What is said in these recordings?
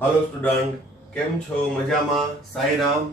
Hello student, केम छो? मजामा? साईराम।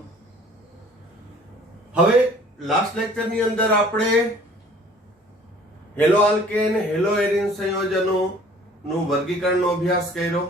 હવે last lecture ની અંદર આપણે હેલો આલ્કેન હેલો એરીન સંયોજનો નું વર્ગીકરણનો અભ્યાસ કર્યો।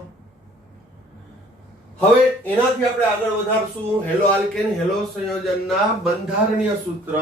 હવે એનાથી આપણે આગળ વધારશું હેલો આલ્કેન હેલો સંયોજનના બંધારણીય સૂત્ર,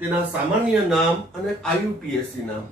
તેના સામાન્ય નામ અને આઈયુપીએસી નામ।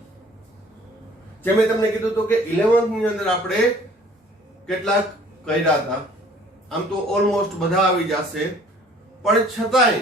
જે મેં તમને કીધું હતું કે 11th ની અંદર આપણે કેટલાક કર્યા હતા, આમ તો ઓલમોસ્ટ બધા આવી જશે, પણ છતાંય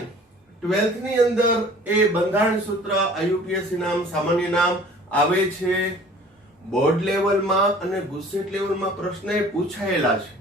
12th ની અંદર એ બંધારણ સૂત્ર, આઈયુપીએસી નામ, સામાન્ય નામ આવે છે। બોર્ડ લેવલમાં અને ગુસ્સેટ લેવલમાં પ્રશ્ન એ પૂછાયેલા છે,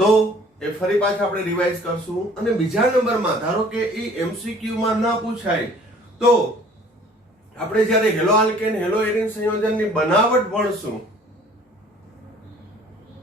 તો એ ફરી પાછા આપણે રિવાઇઝ કરશું। અને બીજા નંબરમાં ધારો કે એ એમસીક્યુ માં ના પૂછાય તો આપણે જ્યારે હેલો આલ્કેન હેલો એરીન સંયોજનની બનાવટ ભણશું,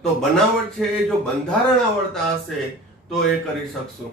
તો બનાવટ છે એ જો બંધારણ આવડતા હશે તો એ કરી શકશું।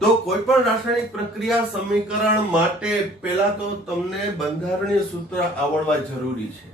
તો કોઈ પણ રાસાયણિક પ્રક્રિયા સમીકરણ માટે પહેલા તો તમને બંધારણીય સૂત્ર આવડવા જરૂરી છે,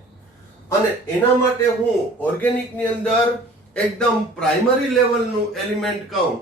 અને એના માટે હું ઓર્ગેનિક ની અંદર એકદમ પ્રાઇમરી લેવલનું એલિમેન્ટ કહું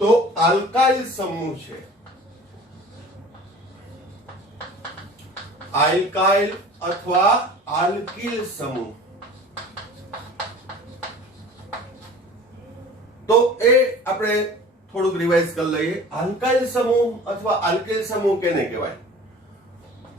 તો આલ્કાઇલ સમૂહ છે। આલ્કાઇલ અથવા આલ્કિલ સમૂહ, તો એ આપણે થોડુંક રિવાઇઝ કરી લઈએ। આલ્કાઇલ સમૂહ અથવા આલ્કિલ સમૂહ કેને કહેવાય?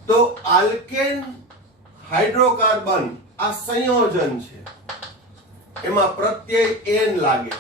તો આલ્કેન હાઇડ્રોકાર્બન આ સંયોજન છે, એમાં પ્રત્યય n લાગે,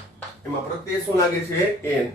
એમાં પ્રત્યય શું લાગે છે? n।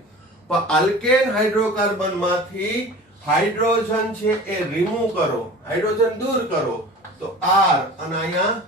પણ આલ્કેન હાઇડ્રોકાર્બન માંથી હાઇડ્રોજન છે એ રિમૂવ કરો, હાઇડ્રોજન દૂર કરો, તો r અને અહીંયા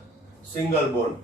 સિંગલ બોન્ડ,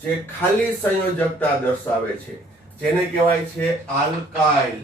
જે ખાલી સંયોજકતા દર્શાવે છે, જેને કહેવાય છે આલ્કાઇલ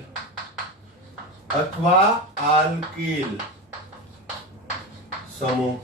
અથવા આલ્કિલ સમૂહ।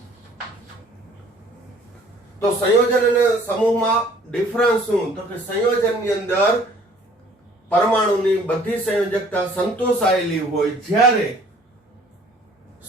તો સંયોજન અને સમૂહમાં ડિફરન્સ શું? તો કે સંયોજનની અંદર પરમાણુની બધી સંયોજકતા સંતોષાયેલી હોય, જ્યારે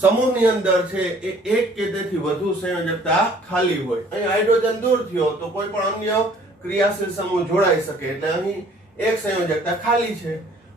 સમૂહની અંદર છે એ એક કે તેથી વધુ સંયોજકતા ખાલી હોય। અહીં હાઇડ્રોજન દૂર થયો તો કોઈ પણ અન્ય ક્રિયાશીલ સમૂહ જોડાઈ શકે, એટલે અહીં એક સંયોજકતા ખાલી છે,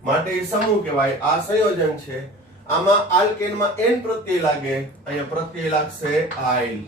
માટે એ સમૂહ કહેવાય, આ સંયોજન છે। આમાં આલ્કેનમાં n પ્રત્યય લાગે, અહીંયા પ્રત્યય લાગશે આઇલ।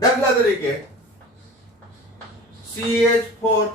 દાખલા તરીકે CH4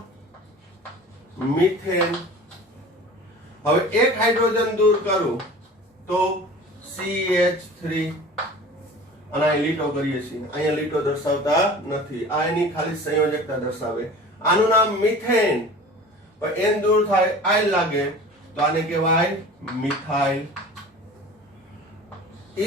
મિથેન, હવે એક હાઇડ્રોજન દૂર કરું તો CH3, અને અહીં લીટો કરીએ છીએ, અહીંયા લીટો દર્શાવતા નથી, આ એની ખાલી સંયોજકતા દર્શાવે। આનું નામ મિથેન, પણ n દૂર થાય આઇલ લાગે, તો આને કહેવાય મિથાઇલ।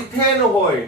ઇથેન હોય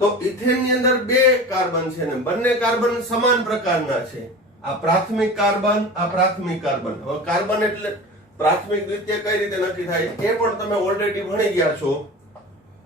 તો ઇથેન ની અંદર બે કાર્બન છે ને બંને કાર્બન સમાન પ્રકારના છે, આ પ્રાથમિક કાર્બન, આ પ્રાથમિક કાર્બન। હવે કાર્બન એટલે પ્રાથમિક દ્વિતીય કઈ રીતે નક્કી થાય એ પણ તમે ઓલરેડી ભણી ગયા છો।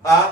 આ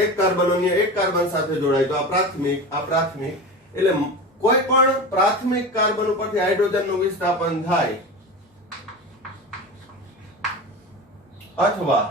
એક કાર્બન અન્ય એક કાર્બન સાથે જોડાય તો આ પ્રાથમિક, આ પ્રાથમિક, એટલે કોઈ પણ પ્રાથમિક કાર્બન ઉપરથી હાઇડ્રોજનનું વિસ્થાપન થાય અથવા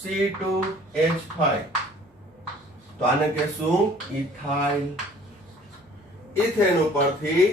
C2H5, તો આને કહેશું ઇથાઇલ, ઇથેન ઉપરથી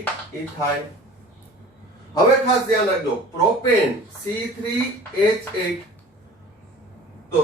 ઇથાઇલ। હવે ખાસ ધ્યાન રાખજો, પ્રોપેન C3H8, તો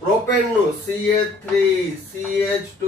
પ્રોપેન નું CH3 CH2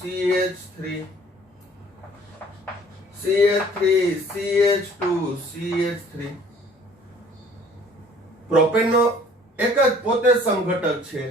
CH3 CH3 CH2 CH3, propane નો એક જ પોતે સમઘટક છે,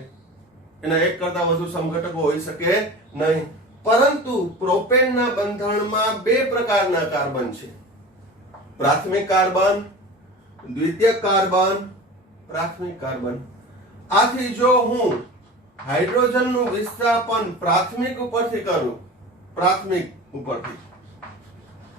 એના એક કરતા વધુ સમઘટકો હોઈ શકે નહીં, પરંતુ પ્રોપેનના બંધારણમાં બે પ્રકારના કાર્બન છે, પ્રાથમિક કાર્બન, દ્વિતીયક કાર્બન, પ્રાથમિક કાર્બન। આથી જો હું હાઇડ્રોજનનું વિસ્થાપન પ્રાથમિક ઉપરથી કરું, પ્રાથમિક ઉપરથી,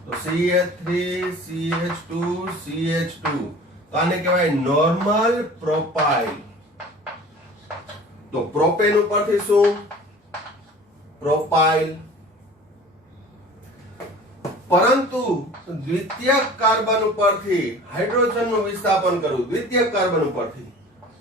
તો CH3 CH2 CH2, તો આને કહેવાય નોર્મલ પ્રોપાઇલ। તો પ્રોપેન ઉપરથી શું? પ્રોપાઇલ। પરંતુ દ્વિતીયક કાર્બન ઉપરથી હાઇડ્રોજનનું વિસ્થાપન કરું, દ્વિતીયક કાર્બન ઉપરથી,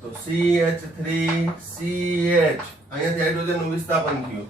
તો CH3CH અહીંયાથી હાઇડ્રોજનનું વિસ્થાપન થયું,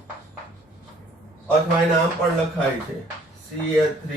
અથવા એને આમ પણ લખાય છે CH3,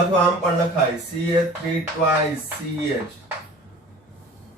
અથવા આમ પણ લખાય CH3 twice CH.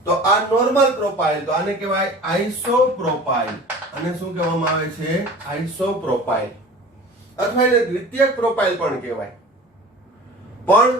તો આ નોર્મલ પ્રોપાઇલ, તો આને કહેવાય આઇસોપ્રોપાઇલ. અને શું કહેવામાં આવે છે? આઇસોપ્રોપાઇલ, અથવા એને દ્વિતીયક પ્રોપાઇલ પણ કહેવાય. પણ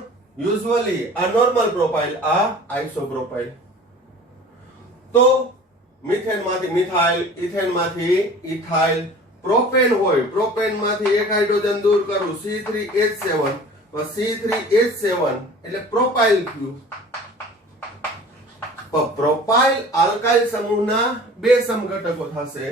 યુઝ્યુઅલી આ નોર્મલ પ્રોપાઇલ, આ આઇસોપ્રોપાઇલ. તો મિથેન માંથી મિથાઇલ, ઇથેન માંથી ઇથાઇલ, પ્રોપેન હોય, પ્રોપેન માંથી એક હાઇડ્રોજન દૂર કરું C3H7, તો C3H7 એટલે પ્રોપાઇલ થયું. પ્રોપાઇલ આલ્કાઇલ સમૂહના બે સમઘટકો થશે.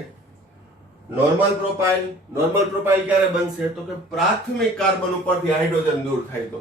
નોર્મલ પ્રોપાઇલ, નોર્મલ પ્રોપાઇલ ક્યારે બનશે? તો કે પ્રાથમિક કાર્બન ઉપરથી હાઇડ્રોજન દૂર થાય તો.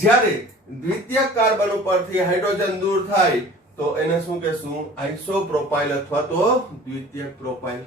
જ્યારે દ્વિતીયક કાર્બન ઉપરથી હાઇડ્રોજન દૂર થાય તો એને શું કહેશું? આઇસોપ્રોપાઇલ અથવા તો દ્વિતીયક પ્રોપાઇલ.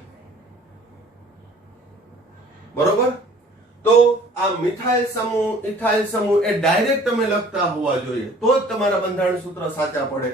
બરોબર? તો આ મિથાઇલ સમૂહ, ઇથાઇલ સમૂહ એ ડાયરેક્ટ તમે લખતા હોવા જોઈએ, તો જ તમારા બંધારણ સૂત્ર સાચા પડે.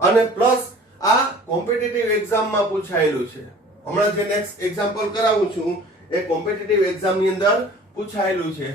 અને પ્લસ આ કોમ્પિટિટિવ એક્ઝામમાં પૂછાયેલું છે. હમણાં જે નેક્સ્ટ એક્ઝામ્પલ કરાવું છું એ કોમ્પિટિટિવ એક્ઝામની અંદર પૂછાયેલું છે.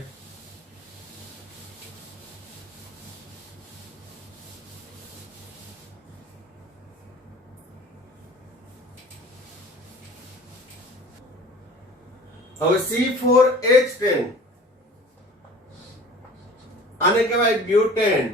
હવે C4H10 આને કહેવાય બ્યુટેન.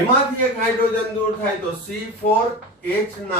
એમાંથી એક હાઇડ્રોજન દૂર થાય તો C4H9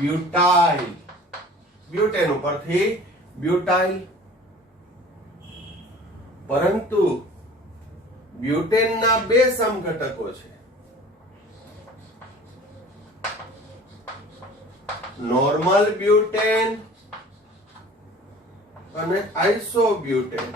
બ્યુટાઇલ. બ્યુટેન ઉપરથી બ્યુટાઇલ. પરંતુ બ્યુટેનના બે સમઘટકો છે, નોર્મલ બ્યુટેન અને આઇસોબ્યુટેન.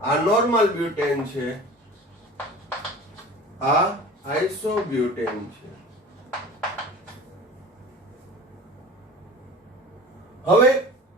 આ નોર્મલ બ્યુટેન છે, આ આઇસોબ્યુટેન છે. હવે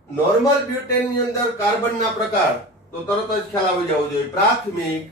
નોર્મલ બ્યુટેન ની અંદર કાર્બનના પ્રકાર તો તરત જ ખ્યાલ આવી જવો જોઈએ. પ્રાથમિક,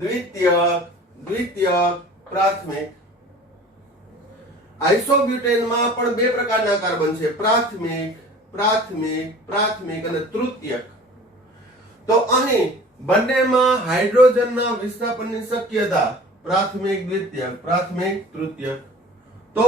દ્વિતીયક, દ્વિતીયક, પ્રાથમિક. આઇસોબ્યુટેનમાં પણ બે પ્રકારના કાર્બન છે, પ્રાથમિક, પ્રાથમિક, પ્રાથમિક અને તૃતીયક. તો અહીં બંનેમાં હાઇડ્રોજનના વિસ્થાપનની શક્યતા પ્રાથમિક, દ્વિતીયક, પ્રાથમિક, તૃતીયક. તો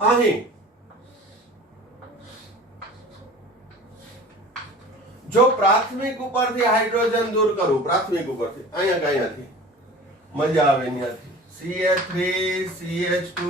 અહીં જો પ્રાથમિક ઉપરથી હાઇડ્રોજન દૂર કરું, પ્રાથમિક ઉપરથી અહીંયાથી મજા આવે ત્યાંથી CH3 CH2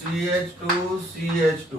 CH2 CH2,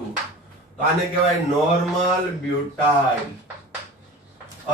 તો આને કહેવાય નોર્મલ બ્યુટાઇલ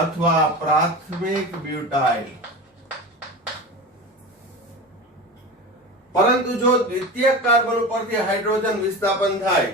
અથવા પ્રાથમિક બ્યુટાઇલ. પરંતુ જો દ્વિતીયક કાર્બન ઉપરથી હાઇડ્રોજન વિસ્થાપન થાય,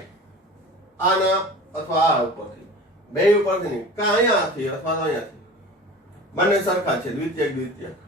આના અથવા આ ઉપરથી, બે ઉપરથી નહીં, કાં અહીંયાથી અથવા તો અહીંયાથી, બંને સરખા છે, દ્વિતીયક દ્વિતીયક.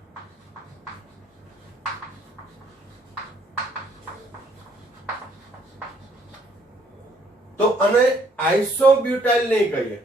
તો અને આઇસોબ્યુટાઇલ નહીં કહીએ.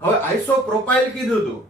હવે આઇસોપ્રોપાઇલ કીધું હતું,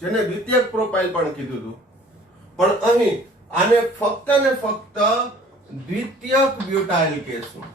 જેને દ્વિતીયક પ્રોપાઇલ પણ કીધું હતું, પણ અહીં આને ફક્ત ને ફક્ત દ્વિતીયક બ્યુટાઇલ કહેશું.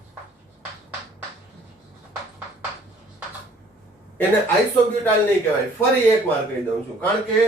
એને આઇસોબ્યુટાઇલ નહીં કહેવાય. ફરી એકવાર કહી દઉં છું, કારણ કે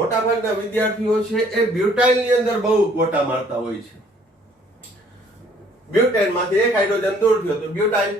મોટાભાગના વિદ્યાર્થીઓ છે એ બ્યુટાઇલ ની અંદર બહુ ગોટા મારતા હોય છે. બ્યુટેન માંથી એક હાઇડ્રોજન દૂર થયો તો બ્યુટાઇલ.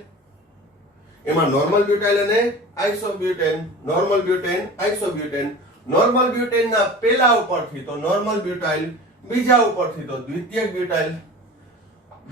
એમાં નોર્મલ બ્યુટાઇલ અને આઇસોબ્યુટેન, નોર્મલ બ્યુટેન, આઇસોબ્યુટેન. નોર્મલ બ્યુટેન ના પેલા ઉપરથી તો નોર્મલ બ્યુટાઇલ, બીજા ઉપરથી તો દ્વિતીયક બ્યુટાઇલ.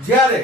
જ્યારે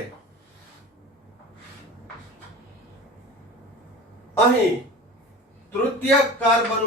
અહીં તૃતીયક કાર્બન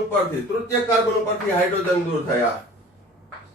ઉપરથી હાઇડ્રોજન દૂર થયા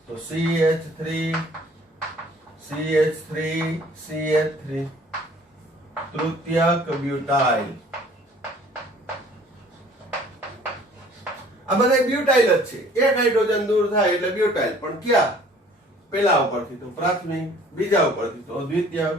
તો CH3 CH3 CH3 તૃતીયક બ્યુટાઇલ. આ બધા બ્યુટાઇલ જ છે. એક હાઇડ્રોજન દૂર થાય એટલે બ્યુટાઇલ. પણ ક્યાં? પેલા ઉપરથી તો પ્રાથમિક, બીજા ઉપરથી તો દ્વિતીયક.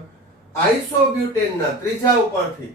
આઇસોબ્યુટેન ના ત્રીજા ઉપરથી,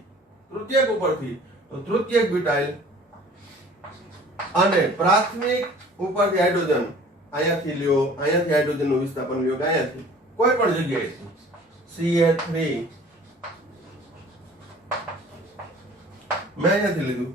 તૃતીયક ઉપરથી તો તૃતીયક બ્યુટાઇલ અને પ્રાથમિક ઉપરથી હાઇડ્રોજન અહીંયાથી લ્યો, અહીંયાથી હાઇડ્રોજનનું વિસ્થાપન લ્યો કે અહીંયાથી કોઈ પણ જગ્યાએથી CH3 મેં અહીંયાથી લીધું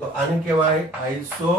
તો આને કહેવાય આઇસો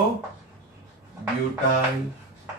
બ્યુટાઇલ.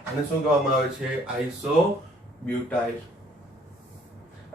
આને શું કહેવામાં આવે છે? Iso butyl.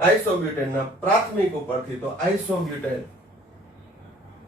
આઇસોબ્યુટેનના પ્રાથમિક ઉપરથી તો આઇસોબ્યુટેન.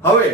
હવે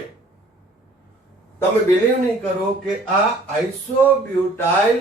તમે બિલીવ નહીં કરો કે આ આઇસોબ્યુટાઇલ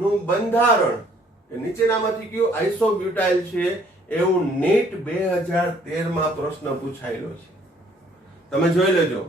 નું બંધારણ નીચેનામાંથી કયું આઇસોબ્યુટાઇલ છે એવું નીટ 2013 માં પ્રશ્ન પૂછાયેલો છે. તમે જોઈ લેજો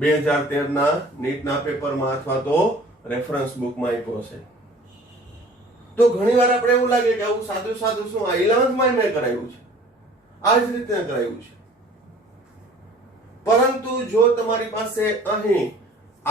2013 ના નીટના પેપરમાં અથવા તો રેફરન્સ બુકમાં આપ્યો છે. તો ઘણીવાર આપણે એવું લાગે કે આવું સાદું સાદું શું આ 11th માં મેં કરાવ્યું છે, આ જ રીતે કરાવ્યું છે. પરંતુ જો તમારી પાસે અહીં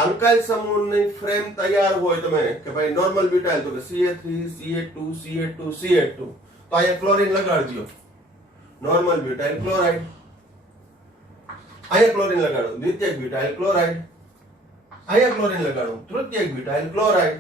આલ્કાઇલ સમૂહની ફ્રેમ તૈયાર હોય, તમે કે ભાઈ નોર્મલ બ્યુટાઇલ તો કે CH3 CH2 CH2 CH2 તો અહીંયા ક્લોરીન લગાડી દો. નોર્મલ બ્યુટાઇલ ક્લોરાઇડ, અહીંયા ક્લોરીન લગાડો. દ્વિતીયક બ્યુટાઇલ ક્લોરાઇડ, અહીંયા ક્લોરીન લગાડો. તૃતીયક બ્યુટાઇલ ક્લોરાઇડ,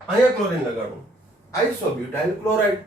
અહીંયા ક્લોરીન લગાડો. આઇસોબ્યુટાઇલ ક્લોરાઇડ.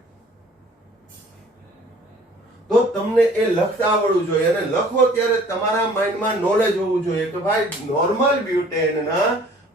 તો તમને એ લખતા આવડવું જોઈએ અને લખો ત્યારે તમારા માઇન્ડમાં નોલેજ હોવું જોઈએ કે ભાઈ નોર્મલ બ્યુટેનના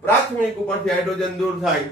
પ્રાથમિક ઉપરથી હાઇડ્રોજન દૂર થાય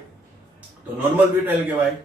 તો નોર્મલ બ્યુટાઇલ કહેવાય,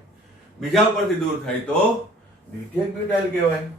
બીજા ઉપરથી દૂર થાય તો દ્વિતીયક બ્યુટાઇલ કહેવાય.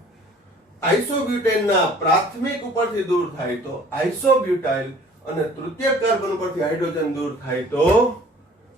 આઇસોબ્યુટેનના પ્રાથમિક ઉપરથી દૂર થાય તો આઇસોબ્યુટાઇલ અને તૃતીયક કાર્બન ઉપરથી હાઇડ્રોજન દૂર થાય તો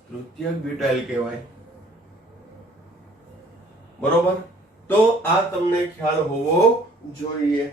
તૃતીયક બ્યુટાઇલ કહેવાય. બરોબર? તો આ તમને ખ્યાલ હોવો જોઈએ.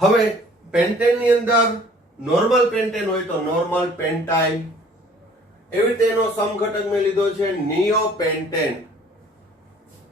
હવે પેન્ટેન ની અંદર નોર્મલ પેન્ટેન હોય તો નોર્મલ પેન્ટાઇલ. એવી રીતે એનો સમઘટક મેં લીધો છે નિયોપેન્ટેન.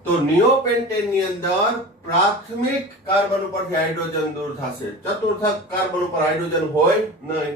તો નિયોપેન્ટેન ની અંદર પ્રાથમિક કાર્બન ઉપરથી હાઇડ્રોજન દૂર થશે, ચતુર્થક કાર્બન ઉપર હાઇડ્રોજન હોય નહીં.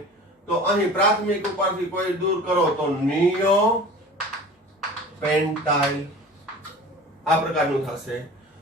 તો અહીં પ્રાથમિક ઉપરથી કોઈ દૂર કરો તો નિયોપેન્ટાઇલ આ પ્રકારનું થશે.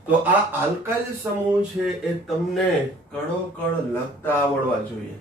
તો આ આલ્કાઇલ સમૂહ છે એ તમને કડોકડ લખતા આવડવા જોઈએ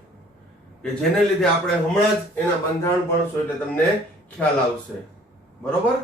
કે જેને લીધે આપણે હમણાં જ એના બંધારણ ભણશું એટલે તમને ખ્યાલ આવશે. બરોબર?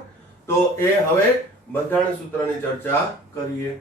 તો એ હવે બંધારણ સૂત્રની ચર્ચા કરીએ.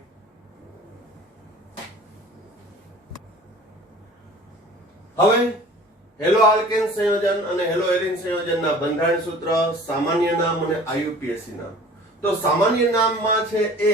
હવે હેલો આલ્કેન સંયોજન અને હેલો એરિન સંયોજનના બંધારણ સૂત્ર, સામાન્ય નામ અને IUPAC નામ. તો સામાન્ય નામમાં છે એ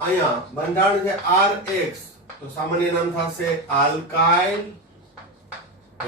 અહીંયા બંધારણ છે RX તો સામાન્ય નામ થશે આલ્કાઇલ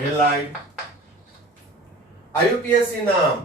હેલાઇડ. IUPAC નામ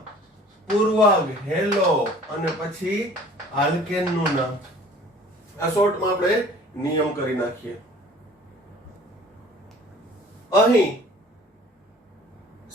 પૂર્વક હેલો અને પછી આલ્કેન નું નામ. આ શોર્ટમાં આપણે નિયમ કરી નાખીએ. અહીં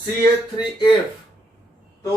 CH3F તો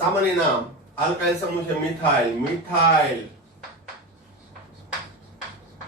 સામાન્ય નામ, આલ્કાઇલ સમૂહ છે મિથાઇલ, મિથાઇલ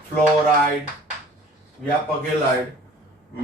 ફ્લોરાઇડ, વ્યાપક halide,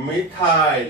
methyl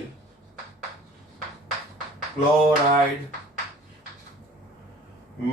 chloride,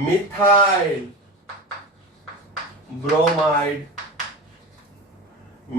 methyl bromide,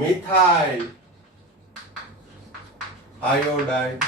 methyl iodide.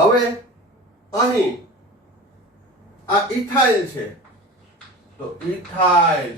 હવે અહીં આ ઇથાઇલ છે તો ઇથાઇલ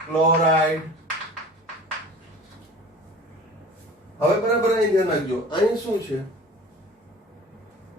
ક્લોરાઇડ. હવે બરાબર અહીં ધ્યાન રાખજો, અહીં શું છે?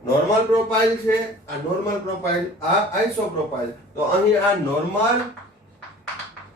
નોર્મલ પ્રોપાઇલ છે, આ નોર્મલ પ્રોપાઇલ, આ આઇસોપ્રોપાઇલ. તો અહીં આ નોર્મલ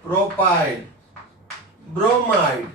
પ્રોપાઇલ બ્રોમાઇડ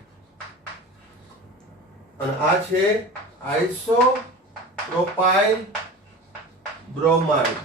અને આ છે આઇસોપ્રોપાઇલ બ્રોમાઇડ.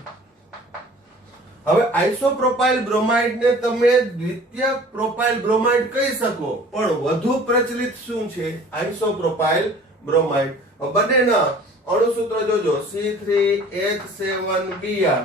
હવે આઇસોપ્રોપાઇલ બ્રોમાઇડ ને તમે દ્વિતીયક પ્રોપાઇલ બ્રોમાઇડ કહી શકો, પણ વધુ પ્રચલિત શું છે? આઇસોપ્રોપાઇલ બ્રોમાઇડ. બંનેના અણુસૂત્ર જોજો C3H7Br.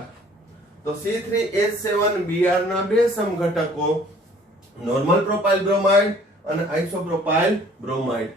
તો C3H7Br ના બે સમઘટકો નોર્મલ પ્રોપાઇલ બ્રોમાઇડ અને આઇસોપ્રોપાઇલ બ્રોમાઇડ.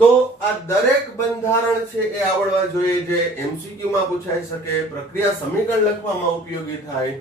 તો આ દરેક બંધારણ છે એ આવડવા જોઈએ જે MCQ માં પૂછાઈ શકે, પ્રક્રિયા સમીકરણ લખવામાં ઉપયોગી થાય.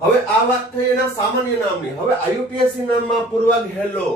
હવે આ વાત થઈ એના સામાન્ય નામની. હવે આઈયુપીએસી નામમાં પૂર્વક હેલો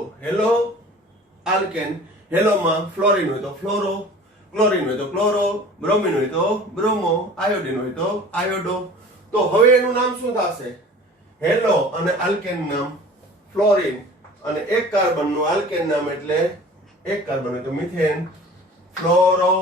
આલ્કેન, હેલોમાં ફ્લોરિન હોય તો ફ્લોરો, ક્લોરિન હોય તો ક્લોરો, બ્રોમિન હોય તો બ્રોમો, આયોડિન હોય તો આયોડો. તો હવે એનું નામ શું થશે? હેલો અને આલ્કેન નામ ફ્લોરિન, અને એક કાર્બન નું આલ્કેન નામ એટલે એક કાર્બન હોય તો methane, fluoro,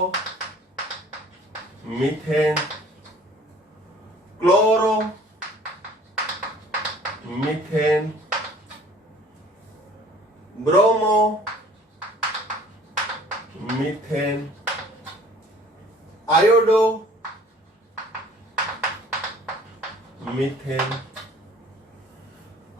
methane, chloro, methane, bromo, methane, iodo, methane.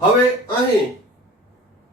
હવે અહીં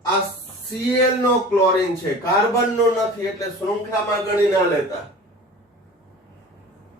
આ Cl નો ક્લોરીન છે, કાર્બન નો નથી, એટલે શૃંખલામાં ગણી ના લેતા.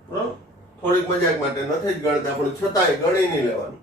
બરાબર? થોડીક મજાક માટે નથી જ ગણતા, પણ છતાંય ગણી નહીં લેવાનું.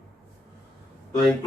તો અહીં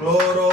ક્લોરો,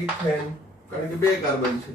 ઇથેન, કારણ કે બે કાર્બન છે.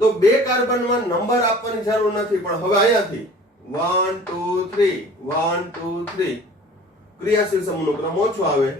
તો બે કાર્બનમાં નંબર આપવાની જરૂર નથી, પણ હવે અહીંયાથી 1 2 3 1 2 3 ક્રિયાશીલ સમૂહનો ક્રમ ઓછો આવે.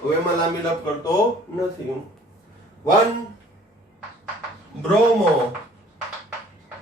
હવે એમાં લાંબી લપ કરતો નથી હું. 1 બ્રોમો,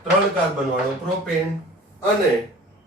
3 કાર્બન વાળો પ્રોપેન, અને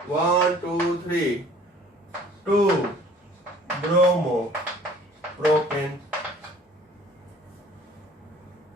1 2 3 2 બ્રોમો પ્રોપેન.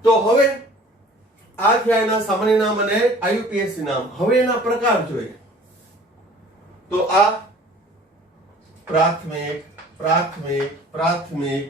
તો હવે આ થયા એના સામાન્ય નામ અને આઈયુપીએસી નામ. હવે એના પ્રકાર જોઈએ. તો આ પ્રાથમિક, પ્રાથમિક, પ્રાથમિક,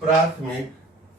પ્રાથમિક.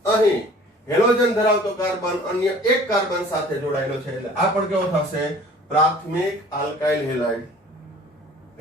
અહીં હેલોજન ધરાવતો કાર્બન અન્ય એક કાર્બન સાથે જોડાયેલો છે, એટલે આ પણ કેવો થશે? પ્રાથમિક આલ્કાઇલ હેલાઇડ.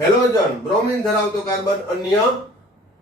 હેલોજન બ્રોમિન ધરાવતો કાર્બન અન્ય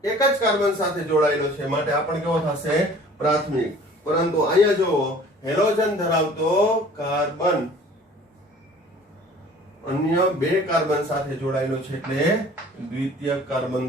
એક જ કાર્બન સાથે જોડાયેલો છે, માટે આ પણ કેવો થશે? પ્રાથમિક. પરંતુ અહીંયા જો હેલોજન ધરાવતો કાર્બન અન્ય બે કાર્બન સાથે જોડાયેલો છે, એટલે દ્વિતીયક કાર્બન,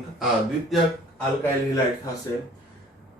દ્વિતીયક આલ્કાઇલ હેલાઇડ થશે.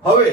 હવે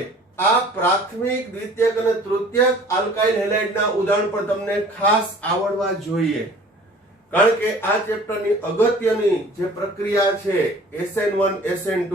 આ પ્રાથમિક, દ્વિતીયક અને તૃતીયક આલ્કાઇલ હેલાઇડના ઉદાહરણ પણ તમને ખાસ આવડવા જોઈએ, કારણ કે આ ચેપ્ટરની અગત્યની જે પ્રક્રિયા છે SN1 SN2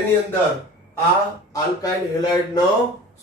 એની અંદર આ આલ્કાઇલ હેલાઇડનો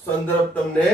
સંદર્ભ તમને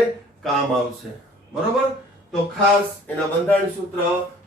કામ આવશે. બરોબર? તો ખાસ એના બંધારણ સૂત્ર,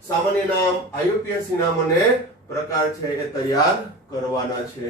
સામાન્ય નામ, આઈયુપીએસી નામ અને પ્રકાર છે એ તૈયાર કરવાના છે.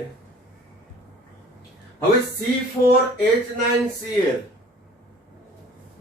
હવે C4H9Cl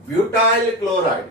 બ્યુટાઇલ ક્લોરાઇડ.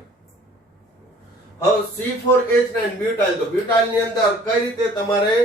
હવે C4H9 બ્યુટાઇલ, તો બ્યુટાઇલ ની અંદર કઈ રીતે તમારે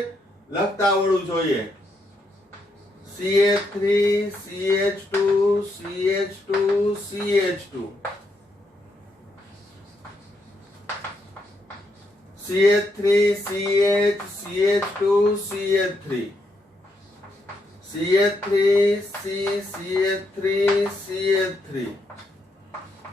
લખતા આવડવું જોઈએ? CH3 CH2 CH2 CH2 CH3 CH CH2 CH3 CH3 C CH3 CH3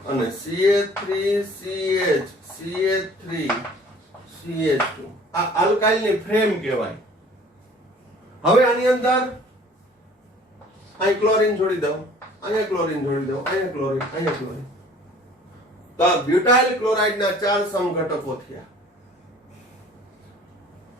અને CH3 CH CH3 CH2. આ આલ્કાઇલ ની ફ્રેમ કહેવાય. હવે આની અંદર અહીં ક્લોરીન જોડી દઉં, અહીંયા ક્લોરીન જોડી દઉં, અહીંયા ક્લોરીન, અહીંયા ક્લોરીન. તો આ બ્યુટાઇલ ક્લોરાઇડના 4 સમઘટકો થયા.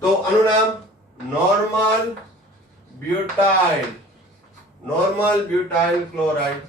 તો આનું નામ નોર્મલ બ્યુટાઇલ ક્લોરાઇડ.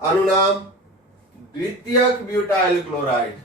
આનું નામ દ્વિતીયક બ્યુટાઇલ ક્લોરાઇડ.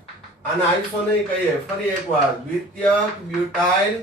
આને આઈસો નહીં કહીએ, ફરી એકવાર, દ્વિતીયક butyl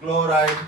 chloride.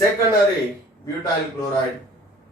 Secondary butyl chloride.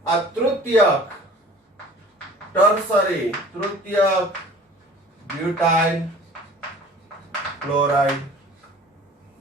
આ તૃતીયક, ટર્સરી, તૃતીયક બ્યુટાઇલ ક્લોરાઇડ.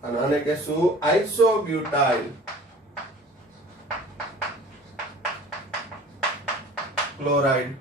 અને આને કહેશું આઇસોબ્યુટાઇલ ક્લોરાઇડ.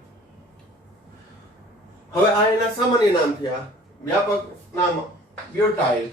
હવે આ એના સામાન્ય નામ થયા, વ્યાપક નામ બ્યુટાઇલ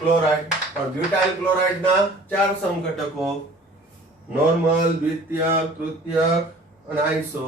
ક્લોરાઇડ. પણ બ્યુટાઇલ ક્લોરાઇડ ના 4 સમઘટકો, નોર્મલ, દ્વિતીયક, તૃતીયક અને iso.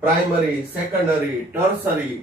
Primary, secondary, tertiary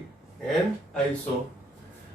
and iso.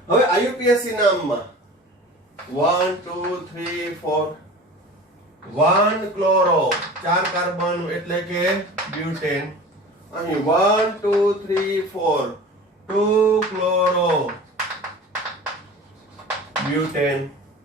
હવે આઈયુપીએસી નામમાં 1 2 3 4 1 ક્લોરો, 4 કાર્બન એટલે કે બ્યુટેન. અહીં 1 2 3 4 2 ક્લોરો, બ્યુટેન,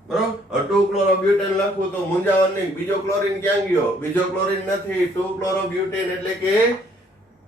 બરોબર। 2 ક્લોરોબ્યુટેન લખું તો મૂંઝાવણ નહીં, બીજો ક્લોરીન ક્યાં ગયો? બીજો ક્લોરીન નથી, 2 ક્લોરોબ્યુટેન એટલે કે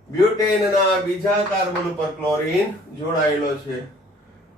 બ્યુટેનના બીજા કાર્બન ઉપર ક્લોરીન જોડાયેલો છે।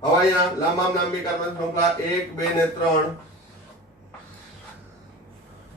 હવે અહીંયા લાંબામાં લાંબી કાર્બન શૃંખલા 1 2 ને 3,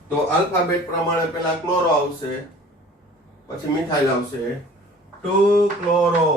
તો આલ્ફાબેટ પ્રમાણે પહેલા ક્લોરો આવશે, પછી મિથાઇલ આવશે, 2 chloro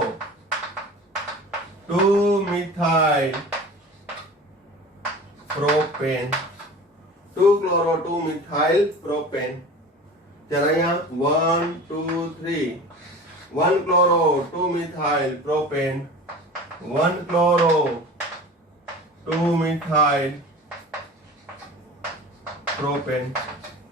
2 methyl propane, 2 chloro 2 methyl propane. ત્યારે અહીંયા 1 2 3, 1 chloro 2 methyl propane, 1 chloro 2 methyl propane.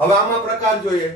હવે આમાં પ્રકાર જોઈએ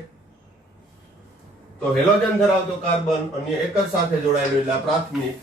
તો હેલોજન ધરાવતો કાર્બન અન્ય એક જ સાથે જોડાયેલો એટલે આ પ્રાથમિક,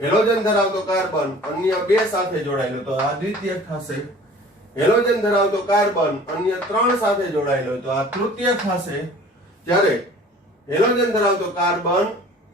હેલોજન ધરાવતો કાર્બન અન્ય બે સાથે જોડાયેલો તો આ દ્વિતીયક થશે, હેલોજન ધરાવતો કાર્બન અન્ય 3 સાથે જોડાયેલો તો આ તૃતીયક થશે। જ્યારે હેલોજન ધરાવતો કાર્બન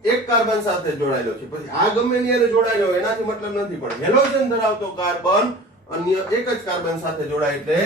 એક કાર્બન સાથે જોડાયેલો છે, પછી આ ગમે એની જોડાયેલો હોય એનાથી મતલબ નથી, પણ હેલોજન ધરાવતો કાર્બન અન્ય એક જ કાર્બન સાથે જોડાય એટલે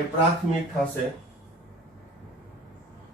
એ પ્રાથમિક થશે।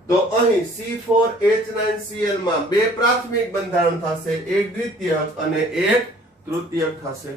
તો અહીં C4H9Cl માં બે પ્રાથમિક બંધારણ થશે, એક દ્વિતીયક અને એક તૃતીયક થશે,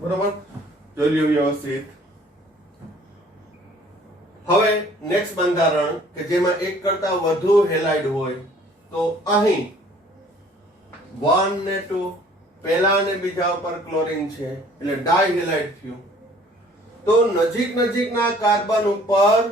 બરોબર। જોઈ લો વ્યવસ્થિત। હવે નેક્સ્ટ બંધારણ કે જેમાં એક કરતા વધુ હેલાઇડ હોય તો અહીં 1 ને 2 પહેલા અને બીજા ઉપર ક્લોરીન છે એટલે ડાયહેલાઇડ થયું। તો નજીકના કાર્બન ઉપર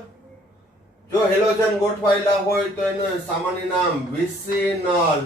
જો હેલોજન ગોઠવાયેલા હોય તો એનું સામાન્ય નામ વિસિનલ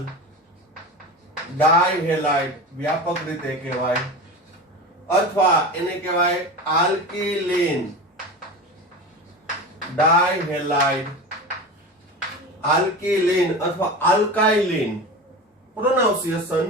ડાયહેલાઇડ વ્યાપક રીતે કહેવાય, અથવા એને કહેવાય આલ્કિલિન ડાયહેલાઇડ, આલ્કિલિન અથવા આલ્કાઇલિન, પ્રોનાઉન્સિએશન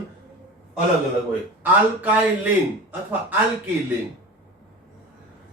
અલગ અલગ હોય, આલ્કાઇલિન અથવા આલ્કિલિન।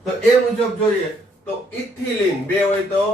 તો એ મુજબ જોઈએ તો ઇથિલિન બે હોય તો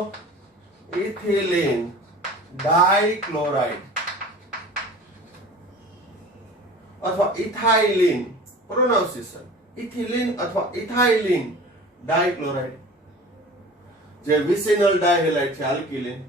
ઇથિલિન ડાઇક્લોરાઇડ અથવા ઇથાઇલિન, પ્રોનાઉન્સિએશન ઇથિલિન અથવા ઇથાઇલિન ડાઇક્લોરાઇડ, જે વિસિનલ ડાયહેલાઇડ છે આલ્કિલિન।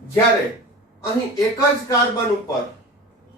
જ્યારે અહીં એક જ કાર્બન ઉપર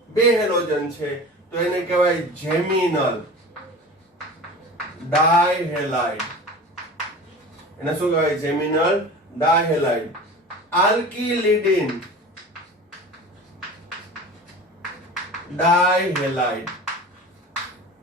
બે હેલોજન છે તો એને કહેવાય જેમિનલ ડાયહેલાઇડ, એને શું કહેવાય? Geminal dihalide. Alkylidene dihalide,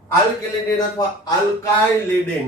alkylidene અથવા આલ્કાઇલિડિન,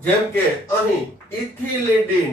જેમ કે અહીં ઇથિલિડિન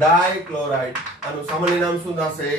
ડાઇક્લોરાઇડ, આનું સામાન્ય નામ શું થશે?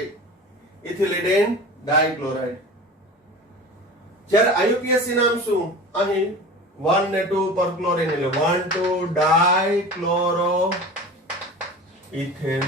ઇથિલિડિન ડાઇક્લોરાઇડ। જ્યારે આઈયુપીએસી નામ શું? અહીં 1 ને 2 પર ક્લોરીન એટલે 1 2 ડાઇક્લોરો ઇથેન,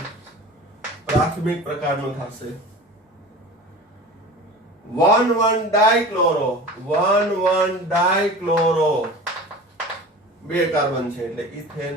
પ્રાથમિક પ્રકારનું થશે। 1 1 ડાઇક્લોરો 1 1 ડાઇક્લોરો બે કાર્બન છે એટલે ઇથેન,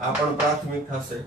આ પણ પ્રાથમિક થશે।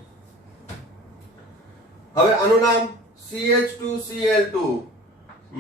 હવે આનું નામ CH2Cl2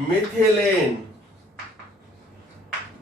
મિથિલિન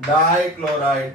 ડાઇક્લોરાઇડ,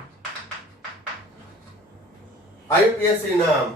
આઈયુપીએસી નામ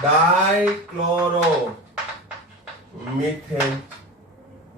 ડાઇક્લોરો મિથેન,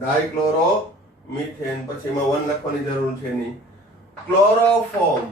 ડાઇક્લોરો મિથેન, પછી એમાં 1 લખવાની જરૂર છે નહીં। ક્લોરોફોર્મ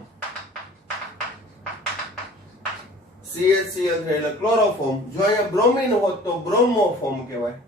CHCl3 એટલે ક્લોરોફોર્મ, જો અહીંયા બ્રોમિન હોત તો બ્રોમોફોર્મ કહેવાય,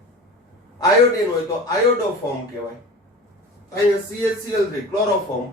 આયોડિન હોય તો આયોડોફોર્મ કહેવાય, અહીંયા CHCl3 ક્લોરોફોર્મ,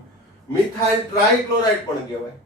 મિથાઇલ ટ્રાઇક્લોરાઇડ પણ કહેવાય,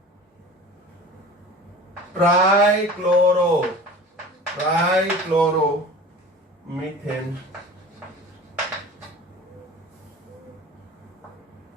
trichloro methane.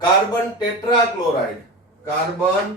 Carbon tetrachloride, carbon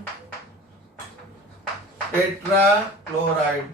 tetrachloride,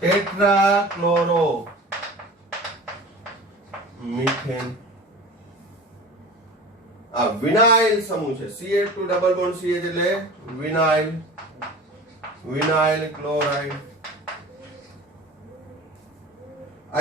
tetrachloro methane. આ વિનાઇલ સમૂહ છે, CH2 ડબલ બોન્ડ CH એટલે વિનાઇલ, વિનાઇલ ક્લોરાઇડ।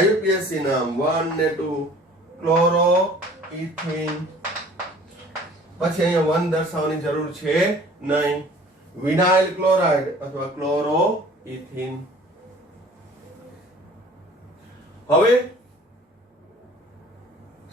IUPAC નામ 1 ને 2 ક્લોરો ઇથિન, પછી અહીંયા 1 દર્શાવવાની જરૂર છે નહીં, વિનાઇલ ક્લોરાઇડ અથવા ક્લોરો ઇથિન. હવે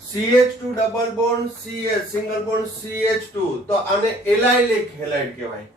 CH2 double bond CH single bond CH2, તો આને એલાઇલિક હેલાઇડ કહેવાય.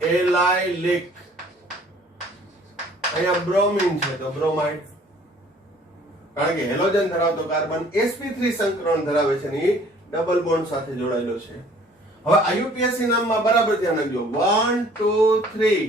એલાઇલિક. અહીંયા બ્રોમિન છે તો બ્રોમાઇડ, કારણ કે હેલોજન ધરાવતો કાર્બન sp3 સંકરણ ધરાવે છે ને એ ડબલ બોન્ડ સાથે જોડાયેલો છે. હવે IUPAC નામમાં બરાબર ધ્યાન રાખજો 1 2 3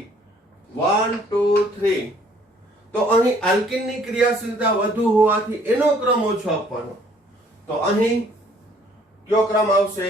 1 2 3, તો અહીં આલ્કીનની ક્રિયાશીલતા વધુ હોવાથી એનો ક્રમ ઓછો આપવાનો. તો અહીં કયો ક્રમ આવશે?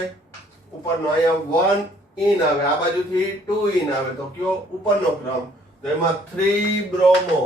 ઉપરનો. અહીંયા 1 ઇન આવે, આ બાજુથી 2 ઇન આવે, તો કયો ઉપરનો ક્રમ? તો એમાં 3 બ્રોમો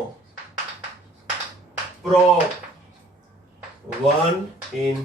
પ્રોપ 1 ઇન.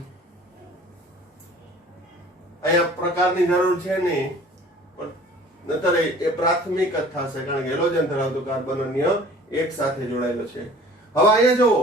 અહીંયા પ્રકારની જરૂર છે નહીં, નતર એ પ્રાથમિક જ થશે, કારણ કે હેલોજન ધરાવતો કાર્બન અન્ય એક સાથે જોડાયેલો છે. હવે અહીંયા જુઓ,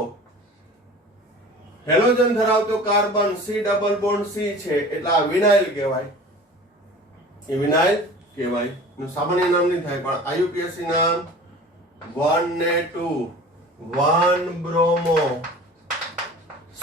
હેલોજન ધરાવતો carbon C double bond C છે, એટલે આ વિનાઇલ કહેવાય. એ વિનાઇલ કહેવાય, સામાન્ય નામ નહીં થાય, પણ IUPAC નામ 1 ને 2 1 બ્રોમો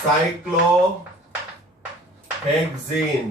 સાયક્લોહેક્ઝીન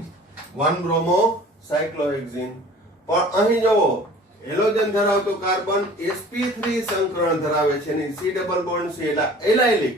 1 બ્રોમો સાયક્લોહેક્ઝીન. પણ અહીં જુઓ, હેલોજન ધરાવતો કાર્બન sp3 સંકરણ ધરાવે છે ને C ડબલ બોન્ડ C, એટલે એલાઇલિક.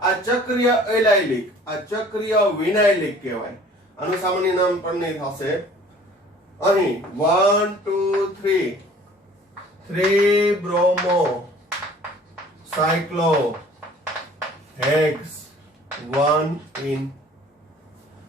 આ ચક્રીય એલાઇલિક, આ ચક્રીય વિનાઇલિક કહેવાય. આનું સામાન્ય નામ પણ નહીં થશે. અહીં 1 2 3 3 બ્રોમો સાયક્લોહેક્સ 1 ઇન.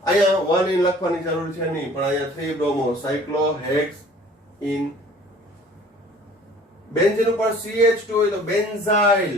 અહીંયા 1 ઇન લખવાની જરૂર છે નહીં, પણ અહીંયા 3 બ્રોમો સાયક્લોહેક્સ ઇન. બેન્ઝીન ઉપર CH2 હોય તો બેન્ઝાઇલ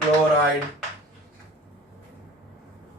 ક્લોરાઇડ.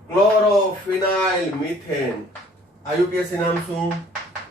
ક્લોરોફિનાઇલ મિથેન. IUPAC નામ શું?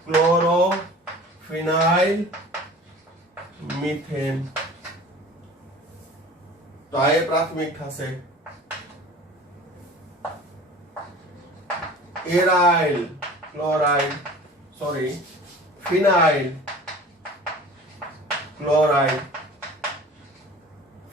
ક્લોરોફિનાઇલ મિથેન. તો આ એ પ્રાથમિક થશે. એરાઇલ ક્લોરાઇડ, સોરી ફિનાઇલ ક્લોરાઇડ.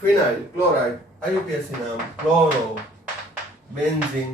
ફિનાઇલ ક્લોરાઇડ IUPAC નામ ક્લોરો બેન્ઝીન.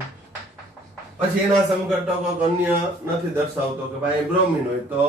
પછી એના સમઘટકો અન્ય નથી દર્શાવતો કે ભાઈ બ્રોમિન હોય તો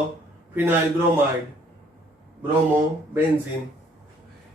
ફિનાઇલ બ્રોમાઇડ, બ્રોમો બેન્ઝીન.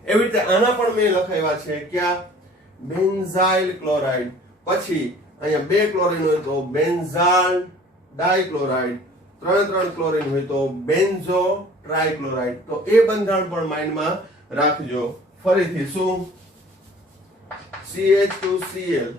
એવી રીતે આના પણ મેં લખાવ્યા છે ક્યાં? Benzyl chloride. પછી અહીંયા 2 ક્લોરીન હોય તો બેન્ઝાલ ડાઇક્લોરાઇડ, 3 ક્લોરીન હોય તો બેન્ઝો ટ્રાઇક્લોરાઇડ. તો એ બંધારણ પણ માઇન્ડમાં રાખજો. ફરીથી શું? CH2Cl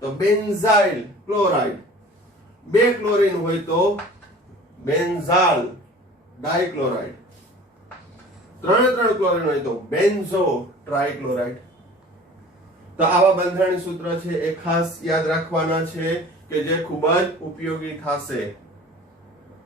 તો બેન્ઝાઇલ ક્લોરાઇડ, 2 ક્લોરીન હોય તો બેન્ઝાલ ડાઇક્લોરાઇડ, 3 ક્લોરીન હોય તો બેન્ઝો ટ્રાઇક્લોરાઇડ. તો આવા બંધારણીય સૂત્ર છે એ ખાસ યાદ રાખવાના છે કે જે ખૂબ જ ઉપયોગી થશે,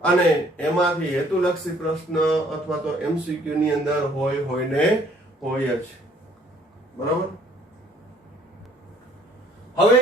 અને એમાંથી હેતુલક્ષી પ્રશ્ન અથવા તો MCQ ની અંદર હોય ને હોય જ. બરાબર. હવે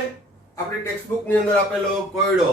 આપણી ટેક્સ્ટબુક ની અંદર આપેલો કોયડો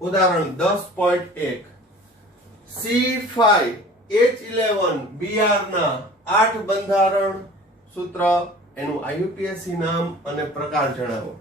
ઉદાહરણ 10.1 C5H11 Br ના 8 બંધારણ સૂત્ર, એનું IUPAC નામ અને પ્રકાર જણાવો.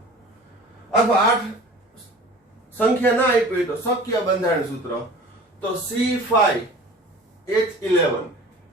અથવા 8 સંખ્યા ના આપી હોય તો શક્ય બંધારણ સૂત્ર. તો C5H11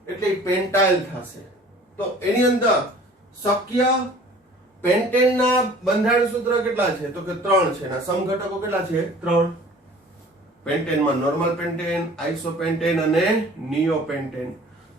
એટલે પેન્ટાઇલ થશે. તો એની અંદર શક્ય પેન્ટેન ના બંધારણ સૂત્ર કેટલા છે? તો કે 3 છે. એના સમઘટકો કેટલા છે? 3. પેન્ટેનમાં નોર્મલ પેન્ટેન, આઇસોપેન્ટેન અને નિયોપેન્ટેન.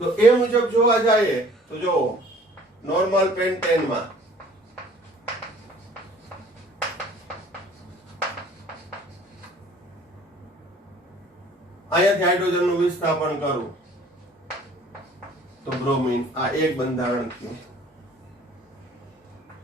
તો એ મુજબ જોવા જાય તો જો નોર્મલ પેન્ટેનમાં અહીંયાથી હાઇડ્રોજનનું વિસ્થાપન કરું તો બ્રોમિન, આ એક બંધારણ થયું.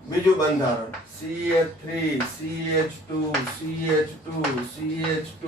બીજું બંધારણ CH3 CH2 CH2 CH2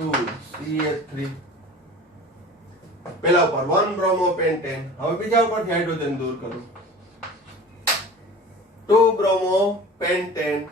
CH3. પેલા ઉપર 1 બ્રોમો પેન્ટેન. હવે બીજા ઉપરથી હાઇડ્રોજન દૂર કરું. 2 બ્રોમો પેન્ટેન.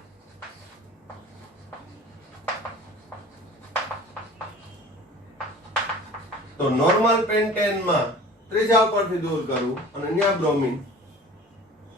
તો નોર્મલ પેન્ટેન માં ત્રીજા ઉપરથી દૂર કરું અને અહીંયા બ્રોમિન.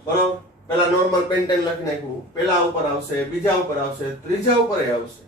બરોબર, પેલા નોર્મલ પેન્ટેન લખી નાખ્યું, પેલા ઉપર આવશે, બીજા ઉપર આવશે, ત્રીજા ઉપર આવશે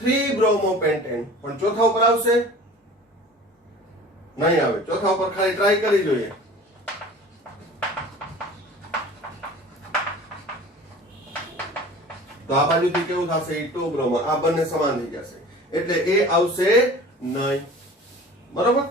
3 બ્રોમો પેન્ટેન. પણ ચોથા ઉપર આવશે નહીં આવે. ચોથા ઉપર ખાલી ટ્રાય કરી જોઈએ. તો આ બાજુથી કેવું થશે? 2 બ્રોમો. આ બંને સમાન થઈ જશે એટલે એ આવશે નહીં. બરોબર.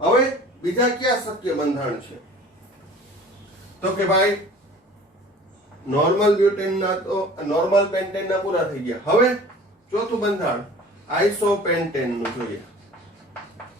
હવે બીજા કયા શક્ય બંધારણ છે? તો કે ભાઈ નોર્મલ બ્યુટેન ના તો નોર્મલ પેન્ટેન ના પૂરા થઈ ગયા. હવે ચોથું બંધારણ આઇસોપેન્ટેન નું જોઈએ.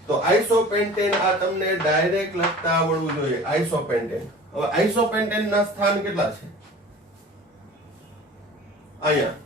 તો આઇસોપેન્ટેન આ તમને ડાયરેક્ટ લખતા આવડવું જોઈએ. આઇસોપેન્ટેન. હવે આઇસોપેન્ટેન ના સ્થાન કેટલા છે? અહીંયા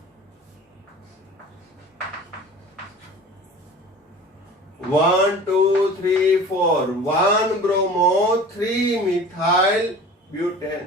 1 2 3 4. 1 bromo 3 methyl butane.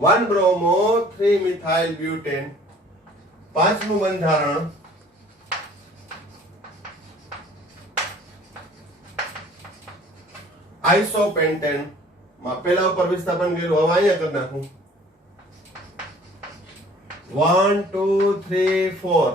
1 bromo 3 methyl butane. પાંચમું બંધારણ આઇસોપેન્ટેન માં પેલા ઉપર વિસ્થાપન કર્યું. હવે અહીંયા કરી નાખું 1 2 3 4.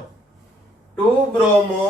2 bromo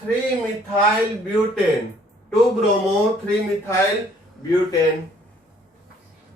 3 methyl butane. 2 bromo 3 methyl butane.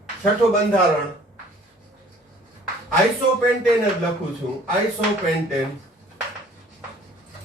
છઠ્ઠું બંધારણ આઇસોપેન્ટેન જ લખું છું. આઇસોપેન્ટેન.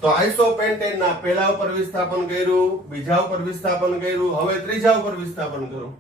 તો આઇસોપેન્ટેન ના પેલા ઉપર વિસ્થાપન કર્યું, બીજા ઉપર વિસ્થાપન કર્યું, હવે ત્રીજા ઉપર વિસ્થાપન કરું.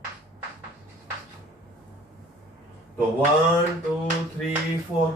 તો 1 2 3 4.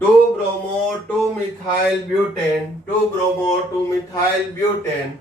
2 bromo 2 methyl butane. 2 bromo 2 methyl butane.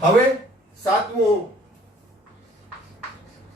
હવે સાતમું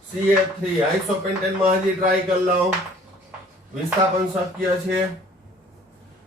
CH3. આઇસોપેન્ટેન માં હજી ટ્રાય કરી લઉં. વિસ્થાપન શક્ય છે.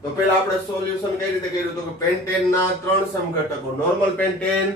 તો પેલા આપણે સોલ્યુશન કઈ રીતે કર્યું? તો કે પેન્ટેન ના ત્રણ સમઘટકો, નોર્મલ પેન્ટેન,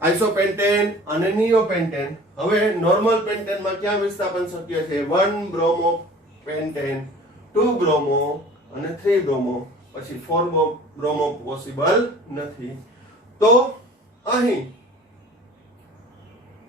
આઇસોપેન્ટેન અને નિયોપેન્ટેન. હવે નોર્મલ પેન્ટેન માં ક્યાં વિસ્થાપન શક્ય છે? 1 બ્રોમો પેન્ટેન, 2 બ્રોમો અને 3 બ્રોમો. પછી 4 બ્રોમો પોસિબલ નથી. તો અહીં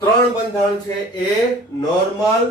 ત્રણ બંધારણ છે એ નોર્મલ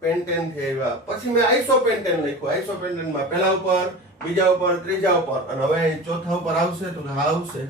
પેન્ટેન થી આવ્યા. પછી મેં આઇસોપેન્ટેન લખ્યું. આઇસોપેન્ટેન માં પહેલા ઉપર, બીજા ઉપર, ત્રીજા ઉપર અને હવે ચોથા ઉપર આવશે. તો હા આવશે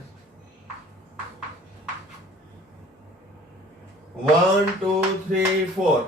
1 2 3 4.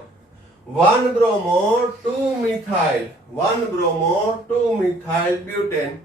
1 bromo 2 methyl. 1 bromo 2 methyl butane.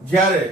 જ્યારે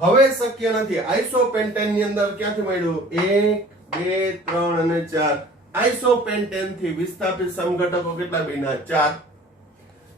હવે શક્ય નથી. આઇસોપેન્ટેન ની અંદર ક્યાંથી મળ્યું? 1 2 3 અને 4. આઇસોપેન્ટેન થી વિસ્થાપિત સમઘટકો કેટલા બન્યા? 4.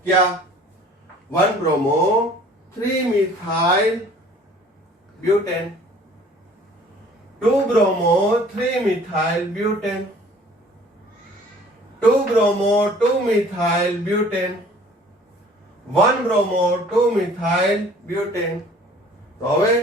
ક્યાં? 1 bromo 3 methyl butane. 2 bromo 3 methyl butane. 2 bromo 2 methyl butane. 1 bromo 2 methyl butane. તો હવે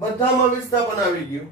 બધામાં વિસ્થાપન આવી ગયું.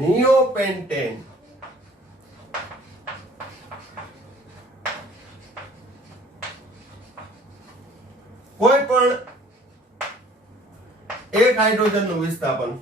નિયોપેન્ટેન. કોઈ પણ એક હાઇડ્રોજન નું વિસ્થાપન,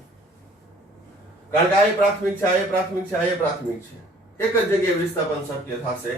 કારણ કે આ પ્રાથમિક છે, આ પ્રાથમિક છે, આ પ્રાથમિક છે, એક જ જગ્યાએ વિસ્થાપન શક્ય થશે.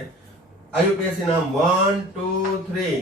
આયુપીએસી નામ 1 2 3.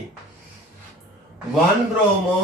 1 bromo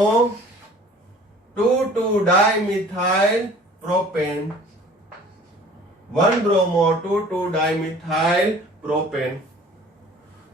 2 2 dimethyl propane. 1 bromo 2 2 dimethyl propane.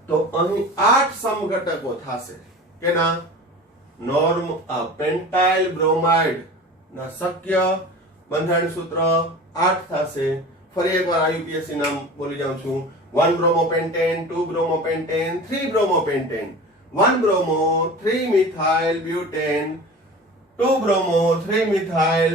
તો અહીં 8 સમઘટકો થશે. કેના? નોર્મ પેન્ટાઇલ બ્રોમાઇડ ના શક્ય બંધારણ સૂત્ર 8 થશે. ફરી એકવાર આયુપીએસી નામ બોલી જાઉં છું. 1 bromo pentane, 2 bromo pentane, 3 bromo pentane. 1 bromo 3 methyl butane. 2 bromo 3 methyl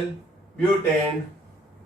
butane.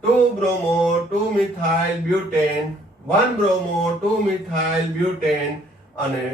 2 bromo 2 methyl butane. 1 bromo 2 methyl butane અને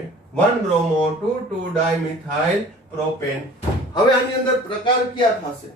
1 બ્રોમો 2 2 ડાયમિથાઇલ પ્રોપેન. હવે આની અંદર પ્રકાર ક્યાં થશે?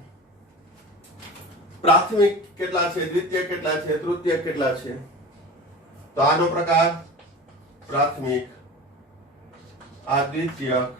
પ્રાથમિક કેટલા છે, દ્વિતીય કેટલા છે, તૃતીય કેટલા છે? તો આનો પ્રકાર પ્રાથમિક, આ દ્વિતીયક,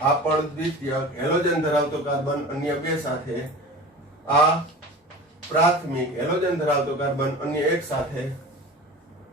આ પણ દ્વિતીયક, હેલોજન ધરાવતો કાર્બન અન્ય બે સાથે, આ પ્રાથમિક, હેલોજન ધરાવતો કાર્બન અન્ય એક સાથે,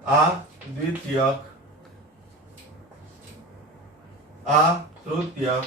આ દ્વિતીયક, આ તૃતીયક,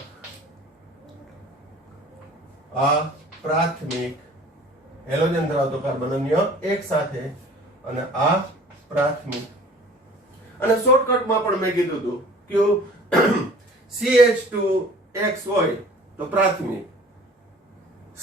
આ પ્રાથમિક, હેલોજન ધરાવતો કાર્બન અન્ય એક સાથે, અને આ પ્રાથમિક. અને શોર્ટકટમાં પણ મેં કીધું હતું કે CH2X હોય તો પ્રાથમિક,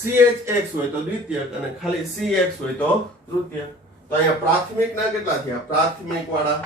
CHX હોય તો દ્વિતીયક, અને ખાલી CX હોય તો તૃતીયક. તો અહીંયા પ્રાથમિક ના કેટલા થયા? પ્રાથમિક વાળા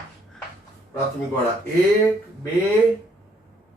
1 2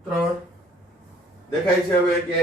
3 દેખાય છે હવે કે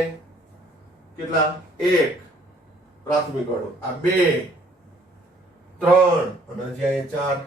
કેટલા? 1 પ્રાથમિક વાળો, આ 2 3, અને હજી અહીંયા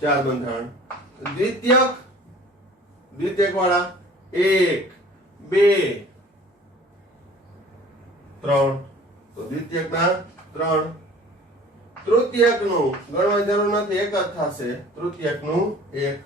4 બંધારણ. દ્વિતીયક વાળા 1 2 3, તો દ્વિતીયક ના 3. તૃતીયક નું ગણવાની જરૂર નથી, એક જ થશે. તૃતીયક નું 1,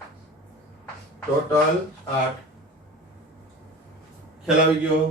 ટોટલ 8. ખ્યાલ આવી ગયો?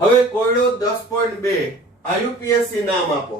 હવે કોયડો 10.2 IUPAC નામ આપો.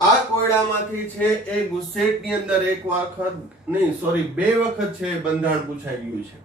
આ કોયડામાંથી છે એ ગુસ્સેટ ની અંદર એક વખત નહીં, સોરી 2 વખત છે બંધારણ પૂછાઈ ગયું છે.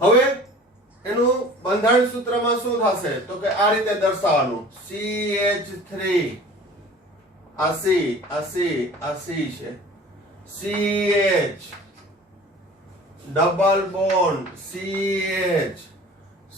હવે એનું બંધારણ સૂત્રમાં શું થશે? તો કે આ રીતે દર્શાવવાનું, CH3, આ C, આ C, આ C છે, CH, double bond CH,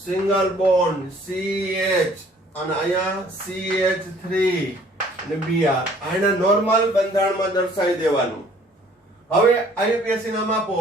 single bond CH, અને અહીંયા CH3 અને Br. આના નોર્મલ બંધારણમાં દર્શાવી દેવાનું. હવે IUPAC નામ આપો.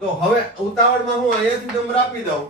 તો હવે ઉતાવળમાં હું અહીંયાથી નંબર આપી દઉં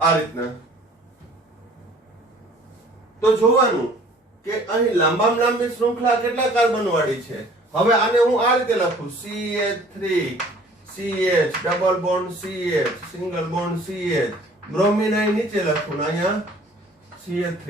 આ રીતના. તો જોવાનું કે અહીં લાંબામાં લાંબી શૃંખલા કેટલા કાર્બન વાળી છે. હવે આને હું આ રીતે લખું, CH3 CH, double bond CH, single bond CH, bromine અહીં નીચે લખું ને અહીંયા CH3.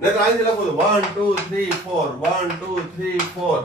નહીતર અહીંથી લખું તો 1 2 3 4, 1 2 3 4.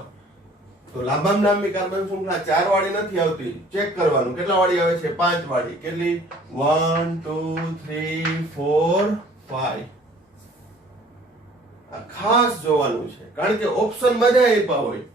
તો લાંબામાં લાંબી કાર્બન શૃંખલા 4 વાળી નથી આવતી. ચેક કરવાનું કેટલા વાળી આવે છે? 5 વાળી. કેટલી? 1 2 3 4 5. આ ખાસ જોવાનું છે, કારણ કે ઓપ્શન બધા આપ્યા હોય.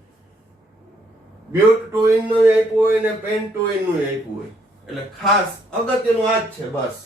બ્યુટ ટુઇન નું આપ્યું હોય ને પેન્ટોઇન નું આપ્યું હોય, એટલે ખાસ અગત્યનું આ જ છે. બસ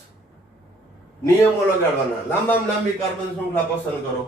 નિયમો લગાડવાના. લાંબામાં લાંબી કાર્બન શૃંખલા પસંદ કરો.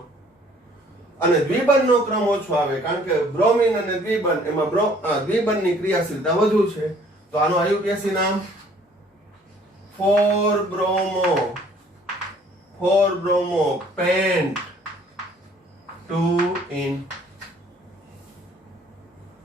અને દ્વિબંધનો ક્રમ ઓછો આવે, કારણ કે બ્રોમિન અને દ્વિબંધ એમાં દ્વિબંધની ક્રિયાશીલતા વધુ છે. તો આનો IUPAC નામ 4 બ્રોમો પેન્ટ 2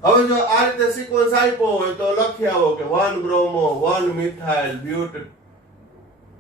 હવે જો આ રીતે સિક્વન્સ આપ્યો હોય તો લખી આવો કે 1 બ્રોમો 1 મિથાઇલ બ્યુટ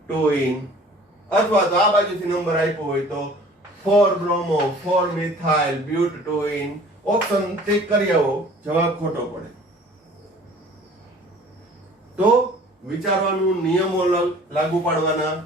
2 અથવા તો આ બાજુથી નંબર આપ્યો હોય તો 4 બ્રોમો 4 મિથાઇલ બ્યુટ 2 ઓપ્શન ટિક કરી આવો. જવાબ ખોટો પડે તો વિચારવાનું, નિયમો લાગુ પાડવાના.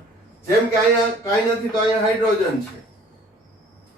જેમ કે અહીંયા કાઈ નથી તો અહીંયા હાઇડ્રોજન છે,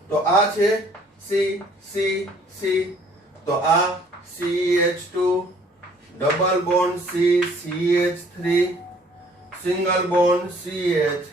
તો આ છે C C C, તો આ CH2, double bond C, CH3, single bond CH,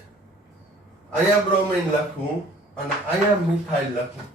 અહીંયા બ્રોમિન લખું અને અહીંયા મિથાઇલ લખું.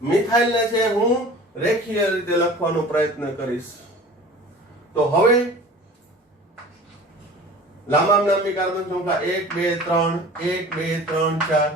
મિથાઇલ ને છે હું રેખીય રીતે લખવાનો પ્રયત્ન કરીશ. તો હવે લાંબામાં લાંબી કાર્બન શૃંખલા 1 2 3, 1 2 3 4.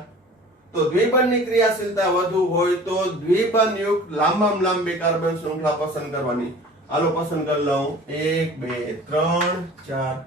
તો દ્વિબંધની ક્રિયાશીલતા વધુ હોય તો દ્વિબંધ યુક્ત લાંબામાં લાંબી કાર્બન શૃંખલા પસંદ કરવાની. હાલો પસંદ કરી લઉં. 1 2 3 4.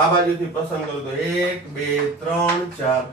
આ બાજુથી પસંદ કરું તો 1 2 3 4.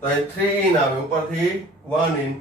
તો અહીં 3 ઇન આવે, ઉપરથી 1 ઇન,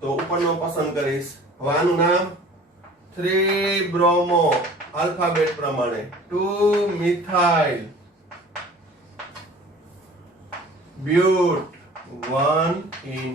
તો ઉપરનો પસંદ કરીશ. હવે આનું નામ 3 બ્રોમો આલ્ફાબેટ પ્રમાણે 2 methyl બ્યુટ 1 in.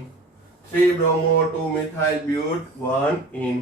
3 bromo 2 methyl બ્યુટ 1 in.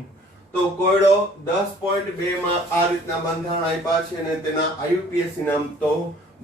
તો કોયડો 10.2 માં આ રીતના બંધારણ આપ્યા છે અને તેના IUPAC નામ. તો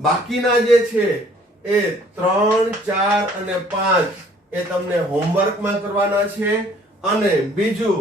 બાકીના જે છે એ 3, 4 અને 5 એ તમને હોમવર્કમાં કરવાના છે. અને બીજું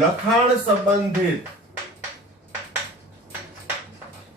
લખાણ સંબંધિત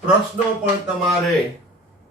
પ્રશ્નો પણ તમારે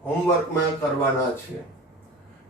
હોમવર્કમાં કરવાના છે.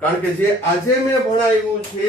કારણ કે જે આજે મેં ભણાવ્યું છે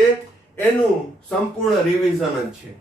એનું સંપૂર્ણ રિવિઝન જ છે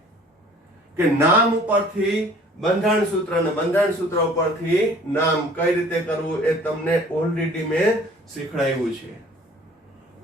કે નામ ઉપરથી બંધારણ સૂત્ર અને બંધારણ સૂત્ર ઉપરથી નામ કઈ રીતે કરવું એ તમને ઓલરેડી મેં શીખડાવ્યું છે.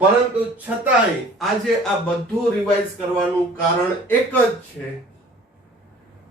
પરંતુ છતાંય આજે આ બધું રિવાઇઝ કરવાનું કારણ એક જ છે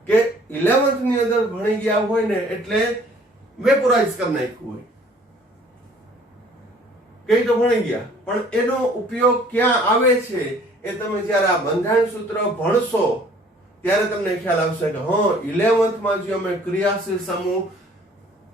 કે 11th ની અંદર ભણી ગયા હોય ને એટલે વેપોરાઇઝ કરી નાખ્યું હોય. કઈ તો ભણી ગયા પણ એનો ઉપયોગ ક્યાં આવે છે એ તમે જ્યારે આ બંધારણ સૂત્ર ભણશો ત્યારે તમને ખ્યાલ આવશે કે હા 11th માં જે અમે ક્રિયાશીલ સમૂહ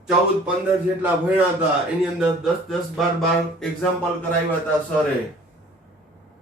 14-15 જેટલા ભણ્યા હતા એની અંદર 10-12 એક્ઝામ્પલ કરાવ્યા હતા સરે.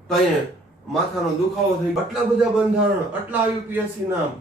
તો અહીંયા માથાનો દુખાવો થઈ, આટલા બધા બંધારણ, આટલા IUPAC નામ.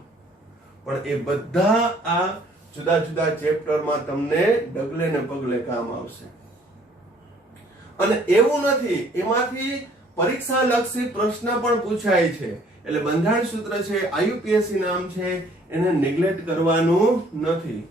પણ એ બધા આ જુદા જુદા ચેપ્ટરમાં તમને ડગલે ને પગલે કામ આવશે. અને એવું નથી, એમાંથી પરીક્ષા લક્ષી પ્રશ્ન પણ પૂછાય છે. એટલે બંધારણ સૂત્ર છે, IUPAC નામ છે, એને નેગ્લેક્ટ કરવાનું નથી.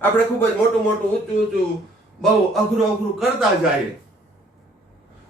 આપણે ખૂબ જ મોટું મોટું ઊંચું બહુ અઘરું કરતા જાય,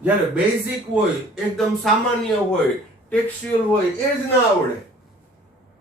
જ્યારે બેઝિક હોય, એકદમ સામાન્ય હોય, ટેક્સ્ચ્યુઅલ હોય, એ જ ના આવડે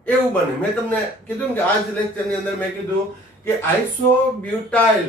એવું બને. મેં તમને કીધું ને કે આજ લેક્ચરની અંદર મેં કીધું કે આઇસોબ્યુટાઇલ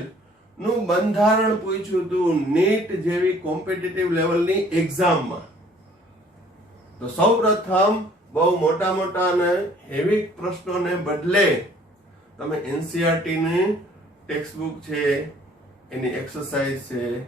નું બંધારણ પૂછ્યું હતું નીટ જેવી કોમ્પિટિટિવ લેવલની એક્ઝામમાં. તો સૌપ્રથમ બહુ મોટા અને હેવી પ્રશ્નોને બદલે તમે NCERT ની ટેક્સ્ટબુક છે, એની એક્સરસાઇઝ છે,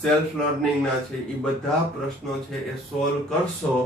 સેલ્ફ લર્નિંગ ના છે, એ બધા પ્રશ્નો છે એ સોલ્વ કરશો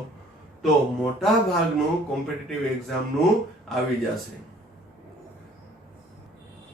તો મોટા ભાગનું કોમ્પિટિટિવ એક્ઝામનું આવી જશે.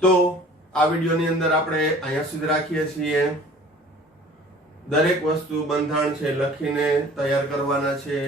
તો આ વિડિયોની અંદર આપણે અહીંયા સુધી રાખીએ છીએ. દરેક વસ્તુ બંધારણ છે લખીને તૈયાર કરવાના છે.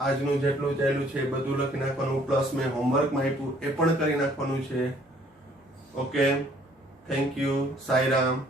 આજનું જેટલું ચાલ્યું છે બધું લખી નાખવાનું, પ્લસ મેં હોમવર્કમાં આપ્યું એ પણ કરી નાખવાનું છે. Okay, thank you. સાઈરામ.